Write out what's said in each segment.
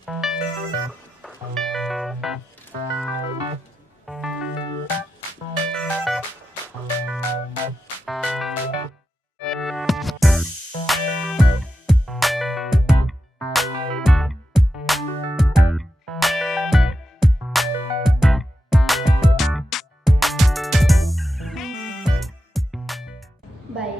Baik,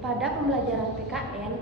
pada pembelajaran PKN,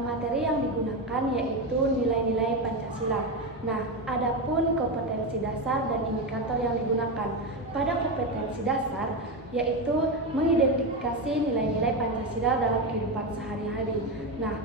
materi yang digunakan yaitu nilai-nilai Pancasila. Nah, adapun kompetensi dasar dan indikator yang digunakan pada kompetensi dasar yaitu mengidentifikasi nilai-nilai Pancasila dalam kehidupan sehari-hari. Nah,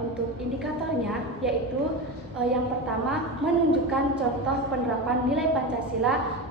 untuk indikatornya yaitu yang pertama menunjukkan contoh penerapan nilai Pancasila,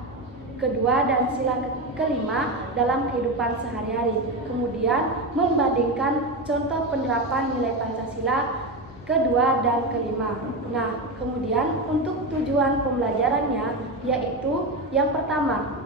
kedua dan sila kelima dalam kehidupan sehari-hari. Kemudian membandingkan contoh penerapan nilai Pancasila kedua dan kelima. Nah, kemudian untuk tujuan pembelajarannya yaitu yang pertama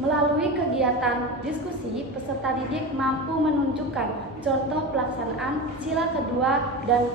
melalui kegiatan diskusi, peserta didik mampu menunjukkan contoh pelaksanaan sila kedua dan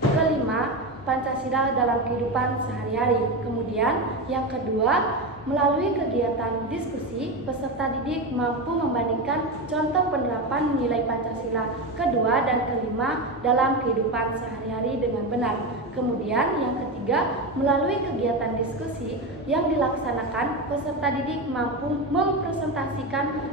kelima Pancasila dalam kehidupan sehari-hari. Kemudian yang kedua, melalui kegiatan diskusi, peserta didik mampu membandingkan contoh penerapan nilai Pancasila kedua dan kelima dalam kehidupan sehari-hari dengan benar. Kemudian yang ketiga, melalui kegiatan diskusi yang dilaksanakan, peserta didik mampu mempresentasikan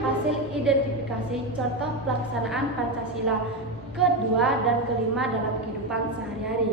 hasil identifikasi contoh pelaksanaan Pancasila kedua dan kelima dalam kehidupan sehari-hari.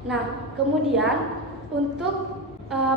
Nah, kemudian untuk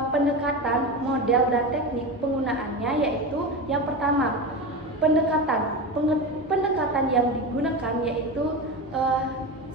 pendekatan, model, dan teknik penggunaannya yaitu yang pertama, pendekatan yang digunakan yaitu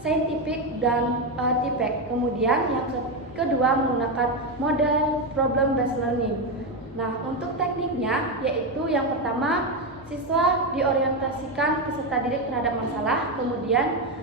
scientific dan TPEC. Kemudian yang kedua menggunakan model problem based learning. Nah, untuk tekniknya yaitu yang pertama, siswa diorientasikan peserta didik terhadap masalah, kemudian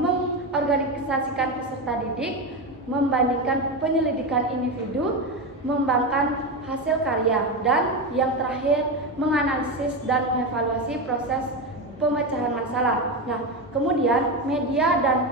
mengorganisasikan peserta didik, membandingkan penyelidikan individu, mengembangkan hasil karya, dan yang terakhir menganalisis dan mengevaluasi proses pemecahan masalah. Nah, kemudian media dan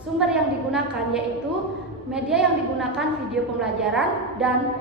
sumber yang digunakan yaitu media yang digunakan video pembelajaran dan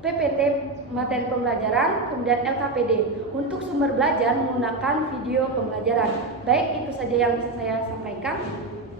PPT materi pembelajaran, kemudian LKPD. Untuk sumber belajar menggunakan video pembelajaran. Baik, itu saja yang bisa saya sampaikan.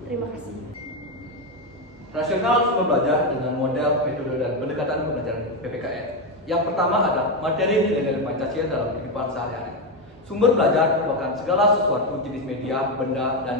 Terima kasih. Rasional sumber belajar dengan model, metode, dan pendekatan pembelajaran PPKN. Yang pertama adalah materi nilai-nilai Pancasila dalam kehidupan sehari-hari. Sumber belajar merupakan segala sesuatu jenis media, benda, dan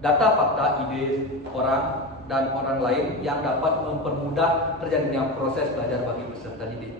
data, fakta, ide, orang, dan orang lain yang dapat mempermudah terjadinya proses belajar bagi peserta didik.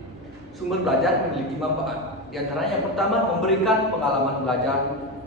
Sumber belajar memiliki manfaat. Di antaranya yang pertama, memberikan pengalaman belajar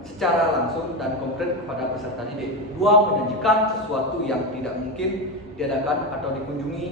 secara langsung dan konkret kepada peserta didik. Dua, menyajikan sesuatu yang tidak mungkin diadakan atau dikunjungi,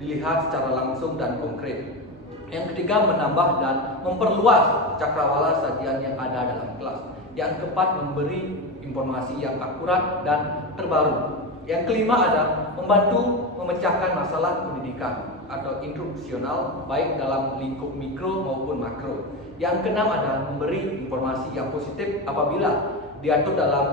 dilihat secara langsung dan konkret. Yang ketiga, menambah dan memperluas cakrawala sajian yang ada dalam kelas. Yang keempat, memberi informasi yang akurat dan terbaru. Yang kelima adalah membantu memecahkan masalah pendidikan atau instruksional baik dalam lingkup mikro maupun makro. Yang keenam adalah memberi informasi yang positif apabila diatur dalam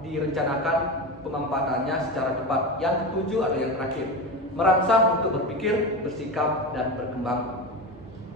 direncanakan pemanfaatannya secara tepat. Yang ketujuh adalah yang terakhir, merangsang untuk berpikir, bersikap, dan berkembang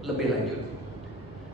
lebih lanjut.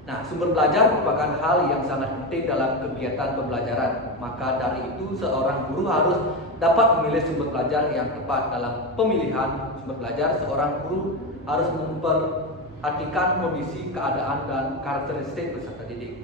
Nah, sumber belajar merupakan hal yang sangat penting dalam kegiatan pembelajaran. Maka dari itu, seorang guru harus dapat memilih sumber belajar yang tepat. Dalam pemilihan sumber belajar, seorang guru harus memperhatikan kondisi, keadaan, dan karakteristik peserta didik.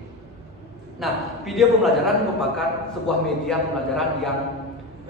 Nah, video pembelajaran merupakan sebuah media pembelajaran yang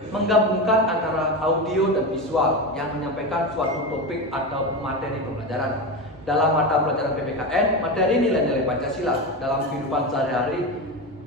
menggabungkan antara audio dan visual yang menyampaikan suatu topik atau materi pembelajaran. Dalam mata pelajaran PPKN, materi nilai-nilai Pancasila dalam kehidupan sehari-hari,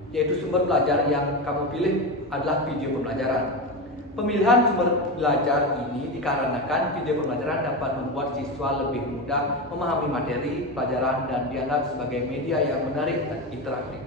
yaitu sumber belajar yang kamu pilih adalah video pembelajaran. Pemilihan sumber belajar ini dikarenakan video pembelajaran dapat membuat siswa lebih mudah memahami materi pelajaran dan dianggap sebagai media yang menarik dan interaktif.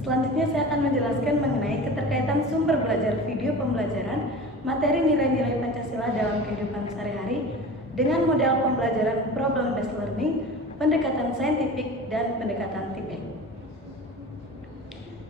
Selanjutnya saya akan menjelaskan mengenai keterkaitan sumber belajar video pembelajaran, materi nilai-nilai Pancasila dalam kehidupan sehari-hari, dengan model pembelajaran problem based learning, pendekatan saintifik, dan pendekatan TPEC.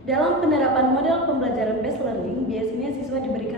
Dalam penerapan model pembelajaran based learning, biasanya siswa diberikan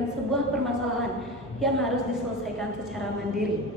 yang harus diselesaikan secara mandiri.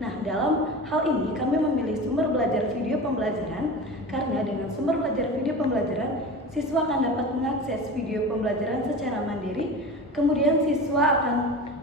Nah, dalam hal ini kami memilih sumber belajar video pembelajaran karena dengan sumber belajar video pembelajaran, siswa akan dapat mengakses video pembelajaran secara mandiri, kemudian siswa akan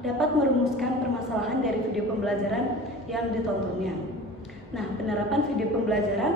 dapat merumuskan permasalahan dari video pembelajaran yang ditontonnya. Nah, penerapan video pembelajaran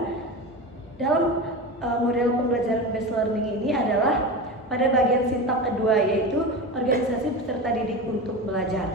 dalam model pembelajaran based learning ini adalah pada bagian sintak kedua, yaitu organisasi peserta didik untuk belajar.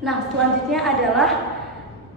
Nah, selanjutnya adalah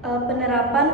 penerapan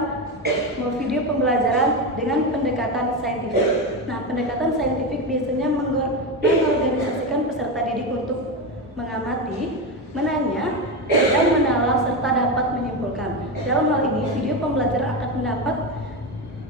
video pembelajaran dengan pendekatan saintifik. Nah, pendekatan saintifik biasanya mengorganisasikan peserta didik untuk mengamati, menanya, dan menalar serta dapat menyimpulkan. Dalam hal ini, video pembelajaran akan dapat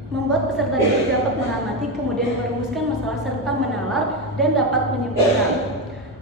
membuat peserta didik dapat mengamati, kemudian merumuskan masalah serta menalar dan dapat menyimpulkan.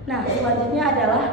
Nah, selanjutnya adalah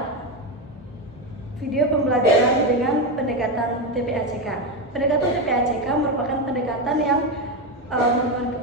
video pembelajaran dengan pendekatan TPACK. Pendekatan TPACK merupakan pendekatan yang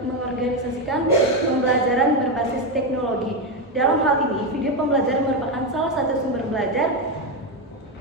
mengorganisasikan pembelajaran berbasis teknologi. Dalam hal ini, video pembelajaran merupakan salah satu sumber belajar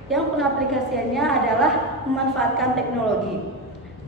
yang pengaplikasiannya adalah memanfaatkan teknologi.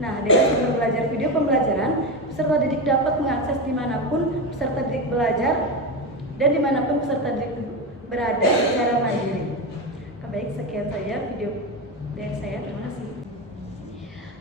Nah, dengan sumber belajar video pembelajaran, peserta didik dapat mengakses dimanapun peserta didik belajar dan dimanapun peserta didik berada secara mandiri. Baik, sekian saja video dari saya. Terima kasih.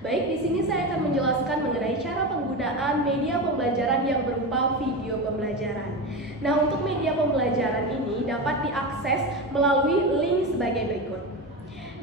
Baik, di sini saya akan menjelaskan mengenai cara penggunaan media pembelajaran yang berupa video pembelajaran. Nah, untuk media pembelajaran ini dapat diakses melalui link sebagai berikut.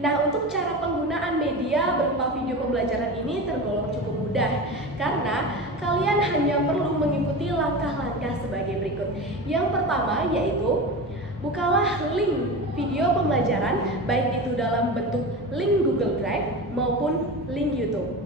Nah, untuk cara penggunaan media berupa video pembelajaran ini tergolong cukup mudah karena kalian hanya perlu mengikuti langkah-langkah sebagai berikut. Yang pertama yaitu bukalah link video pembelajaran, baik itu dalam bentuk link Google Drive maupun link YouTube.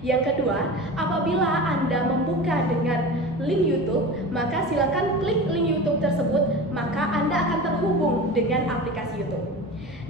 Yang kedua, apabila Anda membuka dengan link YouTube, maka silakan klik link YouTube tersebut, maka Anda akan terhubung dengan aplikasi YouTube.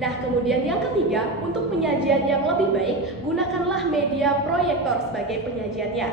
Nah, kemudian yang ketiga, untuk penyajian yang lebih baik, gunakanlah media proyektor sebagai penyajiannya.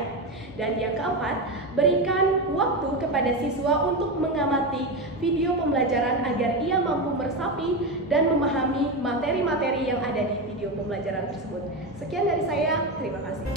Dan yang keempat, berikan waktu kepada siswa untuk mengamati video pembelajaran agar ia mampu meresapi dan memahami materi-materi yang ada di video pembelajaran tersebut. Sekian dari saya, terima kasih.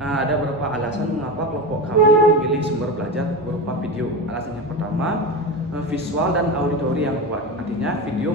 ada beberapa alasan mengapa kelompok kami memilih sumber belajar berupa video. Alasan yang pertama, visual dan auditori yang kuat. Artinya video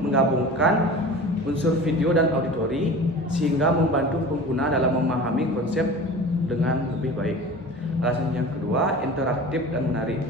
menggabungkan unsur video dan auditori sehingga membantu pengguna dalam memahami konsep dengan lebih baik. Alasan yang kedua, interaktif dan menarik.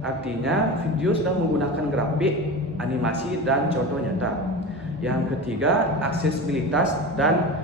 Artinya video sudah menggunakan grafik, animasi, dan contoh nyata. Yang ketiga, aksesibilitas dan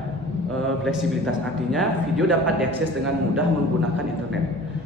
fleksibilitas. Artinya video dapat diakses dengan mudah menggunakan internet.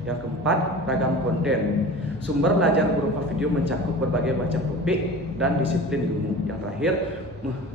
Yang keempat, ragam konten. Sumber belajar berupa video mencakup berbagai macam topik dan disiplin ilmu. Yang terakhir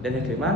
dan yang kelima,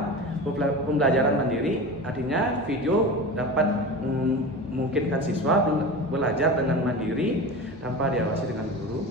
pembelajaran mandiri. Artinya video dapat memungkinkan siswa belajar dengan mandiri tanpa diawasi dengan guru.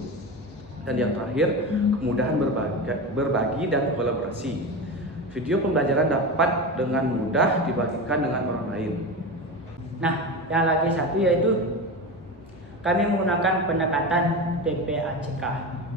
Dan yang terakhir, kemudahan berbagi dan kolaborasi. Video pembelajaran dapat dengan mudah dibagikan dengan orang lain. Nah, yang lagi satu yaitu kami menggunakan pendekatan TPACK.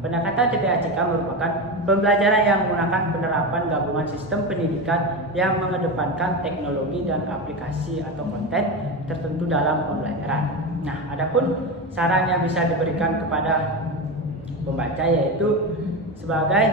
Pendekatan TPACK merupakan pembelajaran yang menggunakan penerapan gabungan sistem pendidikan yang mengedepankan teknologi dan aplikasi atau konten tertentu dalam pembelajaran. Nah, adapun saran yang bisa diberikan kepada pembaca yaitu sebagai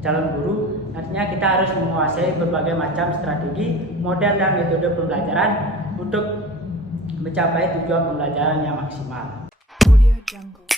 calon guru, nantinya kita harus menguasai berbagai macam strategi, model, dan metode pembelajaran untuk mencapai tujuan pembelajaran yang maksimal. Audio Jungle.